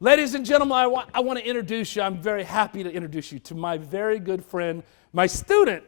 Ladies and gentlemen, I want to introduce you. I'm very happy to introduce you to my very good friend, my student,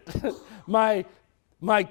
my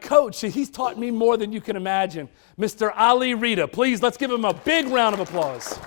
coach. He's taught me more than you can imagine, Mr. Ali Reda. Please, let's give him a big round of applause.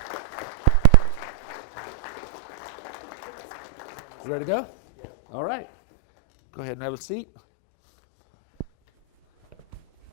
You ready to go? All right. Go ahead and have a seat.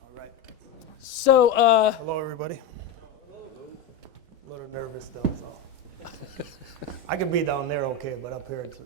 All right. So, hello, everybody. A little nervous though, so. I could be down there okay, but up here it's, a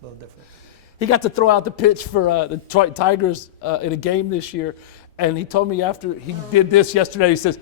little different. he got to throw out the pitch for the Detroit Tigers in a game this year, and he told me after he did this yesterday, he says,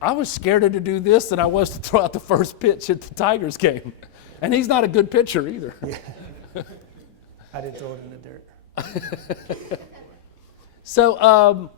I was scared to do this than I was to throw out the first pitch at the Tigers game. And he's not a good pitcher either. Yeah. I didn't throw it in the dirt. So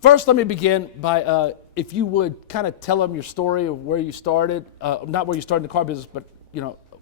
first let me begin by, if you would kind of tell them your story of where you started, not where you started in the car business, but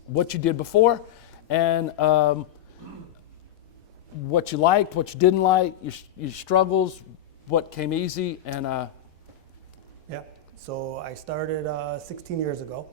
what you did before, and what you liked, what you didn't like, your struggles, what came easy, and Yeah, so I started 16 years ago,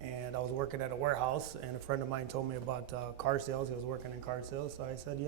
and I was working at a warehouse, and a friend of mine told me about car sales. He was working in car sales, so I said,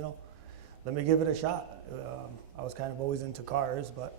let me give it a shot. I was kind of always into cars, but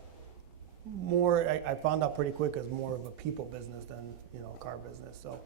I found out pretty quick it was more of a people business than car business. So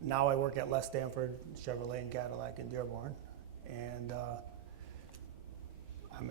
now I work at Les Stanford Chevrolet and Cadillac in Dearborn, and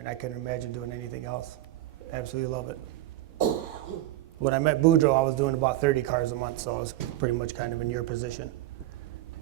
I couldn't imagine doing anything else. Absolutely love it. When I met Boudreaux, I was doing about 30 cars a month, so I was pretty much kind of in your position.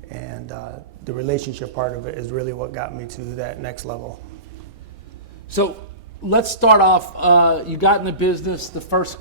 And the relationship part of it is really what got me to that next level. So let's start off. You got in the business the first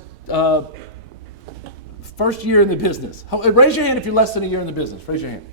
year in the business. Raise your hand if you're less than a year in the business. Raise your hand.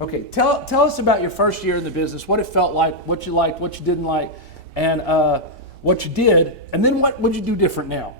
Okay, tell us about your first year in the business, what it felt like, what you liked, what you didn't like, and what you did, and then what would you do different now?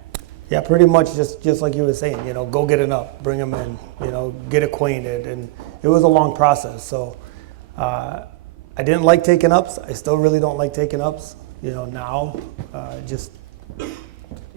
Yeah, pretty much just like you were saying, go get it up, bring them in, get acquainted, and it was a long process. So I didn't like taking ups. I still really don't like taking ups, now.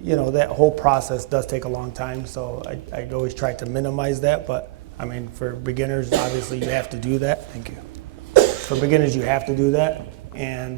That whole process does take a long time, so I always try to minimize that. But, for beginners, obviously you have to do that. Thank you. For beginners, you have to do that. And,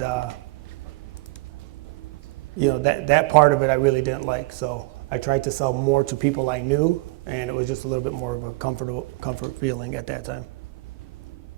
that part of it I really didn't like. So I tried to sell more to people I knew, and it was just a little bit more of a comfort feeling at that time.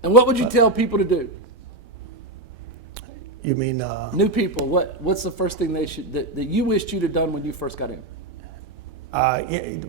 And what would you tell people to do? You mean new people? What's the first thing that you wished you'd have done when you first got in?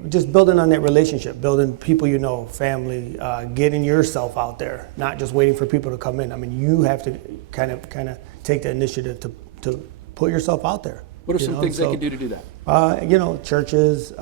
Just building on that relationship, building people family, getting yourself out there, not just waiting for people to come in. You have to kind of take the initiative to put yourself out there. What are some things they can do to do that? Churches,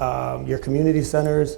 your community centers.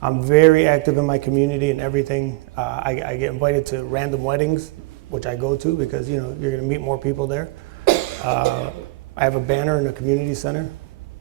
I'm very active in my community and everything. I get invited to random weddings, which I go to because, you're going to meet more people there. I have a banner in a community center,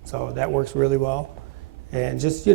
so that works really well. And just,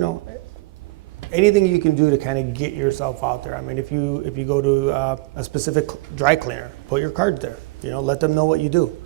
anything you can do to kind of get yourself out there. If you go to a specific dry cleaner, put your cards there. Let them know what you do.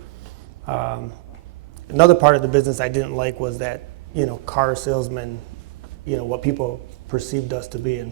Another part of the business I didn't like was that, car salesmen, what people perceived us to be. And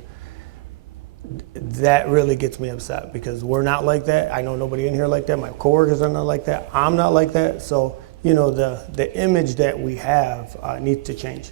that really gets me upset because we're not like that. I know nobody in here like that. My coworkers are not like that. I'm not like that. So, the image that we have needs to change.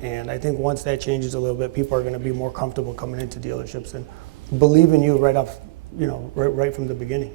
And I think once that changes a little bit, people are going to be more comfortable coming into dealerships and believe in you right off, right from the beginning.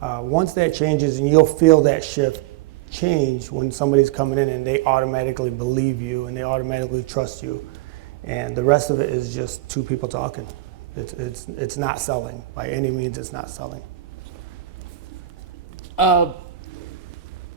Once that changes, and you'll feel that shift change when somebody's coming in and they automatically believe you and they automatically trust you. And the rest of it is just two people talking. It's not selling. By any means, it's not selling.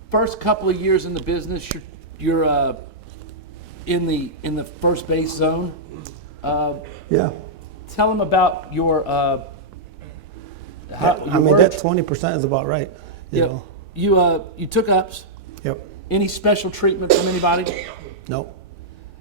First couple of years in the business, you're in the first base zone. Yeah. Tell them about your. That 20% is about right. You know. You took ups. Yep. Any special treatment from anybody? Nope.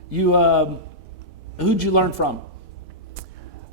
Who'd you learn from?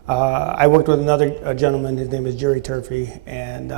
I worked with another gentleman. His name is Jerry Turfey, and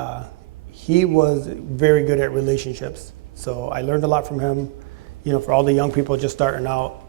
he was very good at relationships. So I learned a lot from him. for all the young people just starting out,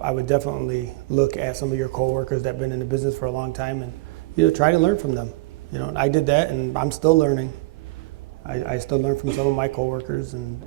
I would definitely look at some of your coworkers that have been in the business for a long time and, try to learn from them. I did that, and I'm still learning. I still learn from some of my coworkers, and,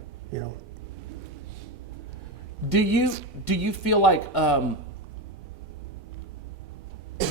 Do you feel like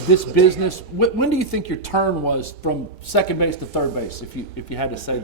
this business? When do you think your turn was from second base to third base? If you had to say.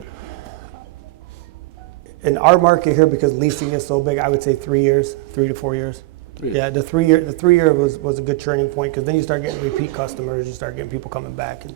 In our market here, because leasing is so big, I would say 3 years, 3 to 4 years. Yeah, the three year was a good turning point, because then you start getting repeat customers, you start getting people coming back, and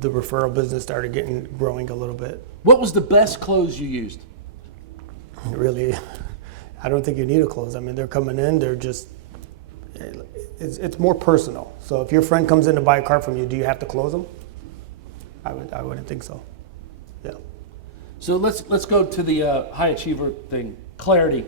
the referral business started growing a little bit. What was the best close you used? Really, I don't think you need a close. I mean, they're coming in, they're just, it's more personal. So if your friend comes in to buy a car from you, do you have to close them? I wouldn't think so. Yeah. So let's go to the high achiever thing. Clarity.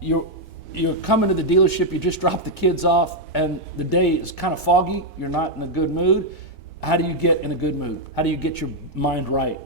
You're coming to the dealership. You just dropped the kids off, and the day is kind of foggy. You're not in a good mood. How do you get in a good mood? How do you get your mind right?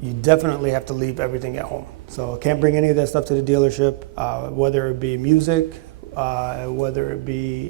You definitely have to leave everything at home. So can't bring any of that stuff to the dealership. Whether it be music, whether it be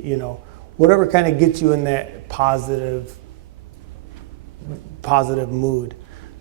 whatever kind of gets you in that positive mood.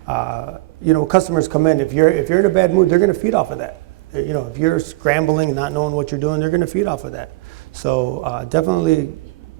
Customers come in. If you're in a bad mood, they're going to feed off of that. If you're scrambling and not knowing what you're doing, they're going to feed off of that. So definitely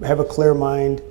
have a clear mind.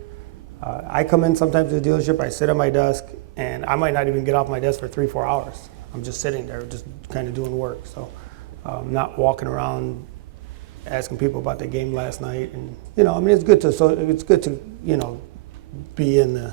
I come in sometimes to the dealership. I sit at my desk, and I might not even get off my desk for 3-4 hours. I'm just sitting there, just kind of doing work. So not walking around asking people about the game last night. And it's good to be in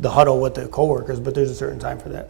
the huddle with the coworkers, but there's a certain time for that.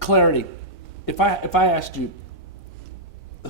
Clarity. If I asked you,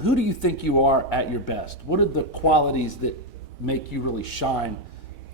who do you think you are at your best? What are the qualities that make you really shine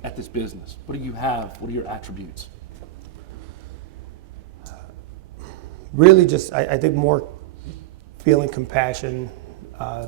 at this business? What do you have? What are your attributes? Really just, I think more feeling compassion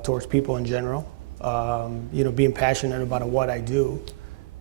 towards people in general. Being passionate about what I do,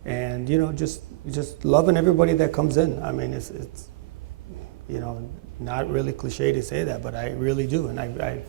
and just loving everybody that comes in. I mean, it's not really cliche to say that, but I really do, and I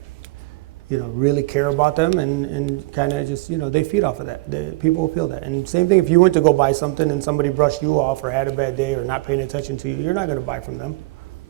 really care about them, and kind of just they feed off of that. People will feel that. And same thing, if you went to go buy something and somebody brushed you off or had a bad day or not paying attention to you, you're not going to buy from them,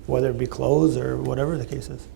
whether it be clothes or whatever the case is.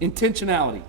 Intentionality.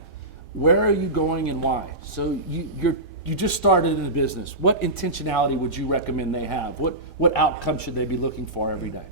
Where are you going and why? So you just started in the business. What intentionality would you recommend they have? What outcome should they be looking for every day?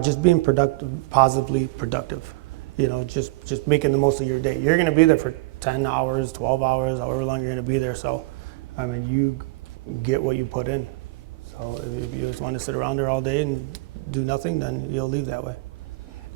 Just being productive, positively productive. Just making the most of your day. You're going to be there for 10 hours, 12 hours, however long you're going to be there. So, I mean, you get what you put in. So if you just want to sit around there all day and do nothing, then you'll leave that way.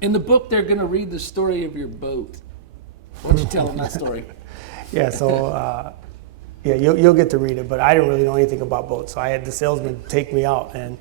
In the book, they're going to read the story of your boat. Why don't you tell them that story? Yeah, so you'll get to read it, but I didn't really know anything about boats. So I had the salesman take me out, and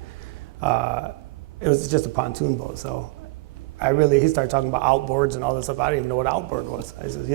it was just a pontoon boat. So he started talking about outboards and all this stuff. I didn't even know what outboard was. I said,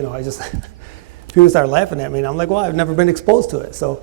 people started laughing at me, and I'm like, well, I've never been exposed to it. So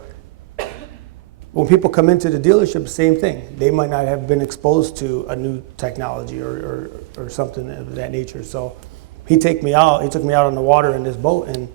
when people come into the dealership, same thing. They might not have been exposed to a new technology or something of that nature. So he took me out on the water in this boat, and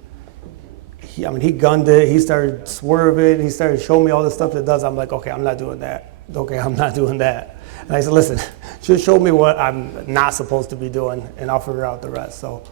he gunned it. He started swerving. He started showing me all the stuff it does. I'm like, okay, I'm not doing that. Okay, I'm not doing that. And I said, listen, just show me what I'm not supposed to be doing, and I'll figure out the rest. So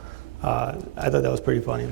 I thought that was pretty funny.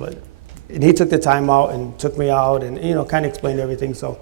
And he took the time out and took me out and, kind of explained everything. So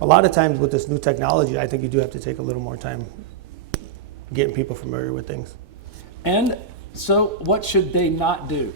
a lot of times with this new technology, I think you do have to take a little more time getting people familiar with things. And so what should they not do?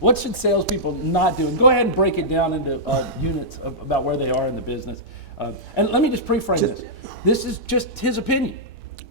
What should salespeople not do? And go ahead and break it down into units about where they are in the business. And let me just pre-frame this. This is just his opinion.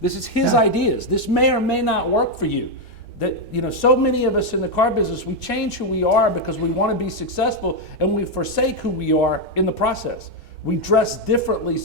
This is his ideas. This may or may not work for you. That so many of us in the car business, we change who we are because we want to be successful, and we forsake who we are in the process. We dress differently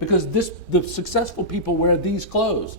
because the successful people wear these clothes.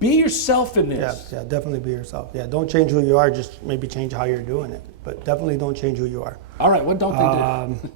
Be yourself in this. Yeah, definitely be yourself. Yeah, don't change who you are, just maybe change how you're doing it. But definitely don't change who you are. All right, what don't they do?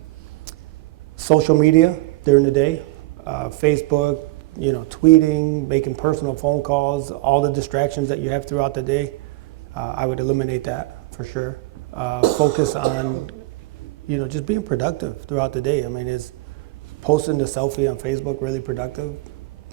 Social media during the day, Facebook, tweeting, making personal phone calls, all the distractions that you have throughout the day, I would eliminate that for sure. Focus on, just being productive throughout the day. I mean, is posting the selfie on Facebook really productive?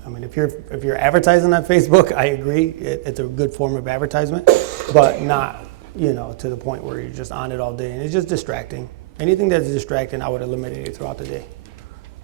I mean, if you're advertising on Facebook, I agree, it's a good form of advertisement, but not, to the point where you're just on it all day and it's just distracting. Anything that's distracting, I would eliminate it throughout the day.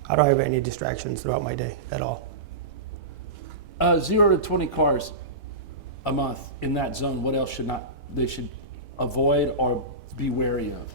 I don't have any distractions throughout my day at all. 0 to 20 cars a month in that zone. What else they should avoid or be wary of?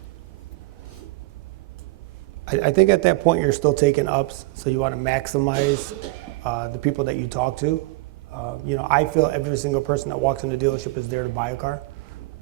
I think at that point you're still taking ups, so you want to maximize the people that you talk to. I feel every single person that walks in the dealership is there to buy a car.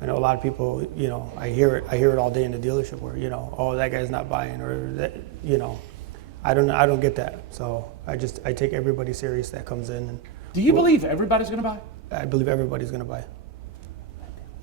I know a lot of people, I hear it all day in the dealership where, oh, that guy's not buying, or that, I don't get that. So I take everybody serious that comes in. And do you believe everybody's going to buy? I believe everybody's going to buy.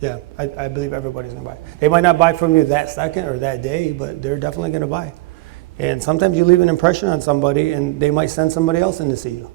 Yeah, I believe everybody's going to buy. They might not buy from you that second or that day, but they're definitely going to buy. And sometimes you leave an impression on somebody and they might send somebody else in to see you.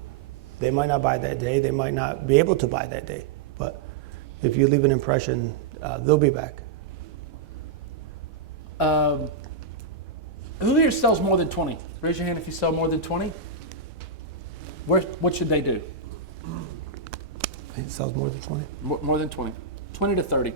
They might not buy that day. They might not be able to buy that day. But if you leave an impression, they'll be back. Who here sells more than 20? Raise your hand if you sell more than 20. What should they do? It sells more than 20. More than 20. 20 to 30.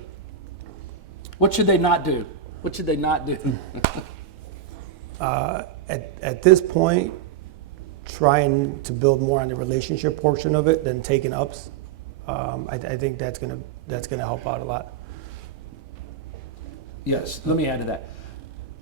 What should they not do? What should they not do? At this point, trying to build more on the relationship portion of it than taking ups. I think that's gonna help out a lot. Yes, let me add to that.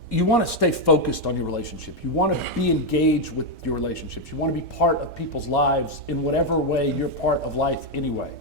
You want to stay focused on your relationship. You want to be engaged with your relationships. You want to be part of people's lives in whatever way you're part of life anyway.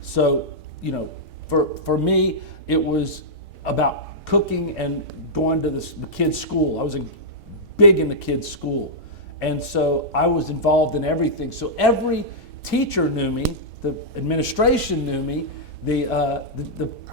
So, for me, it was about cooking and going to the kids' school. I was big in the kids' school. And so I was involved in everything. So every teacher knew me, the administration knew me, the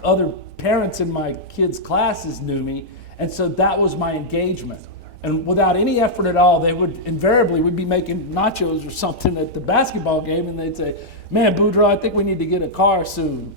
other parents in my kids' classes knew me. And so that was my engagement. And without any effort at all, we'd be making nachos or something at the basketball game, and they'd say, "Man, Boudreaux, I think we need to get a car soon."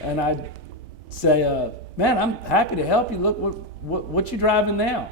And I'd say, "Man, I'm happy to help you. Look, what you driving now?"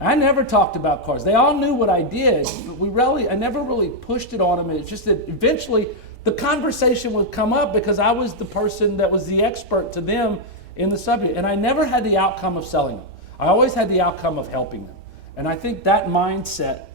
I never talked about cars. They all knew what I did. I never really pushed it on them. It's just that eventually the conversation would come up because I was the person that was the expert to them in the subject. And I never had the outcome of selling them. I always had the outcome of helping them. And I think that mindset,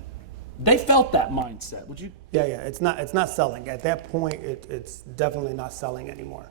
they felt that mindset. Would you? Yeah. It's not selling. At that point, it's definitely not selling anymore.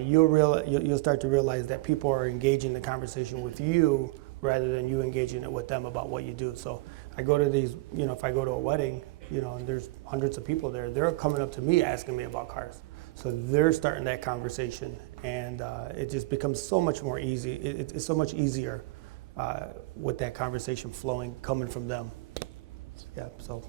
You'll start to realize that people are engaging the conversation with you rather than you engaging it with them about what you do. So I go to these, if I go to a wedding, and there's hundreds of people there, they're coming up to me asking me about cars. So they're starting that conversation, and it just becomes so much more easy. It's so much easier with that conversation flowing, coming from them. Yeah, so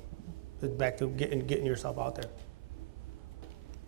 it's back to getting yourself out there.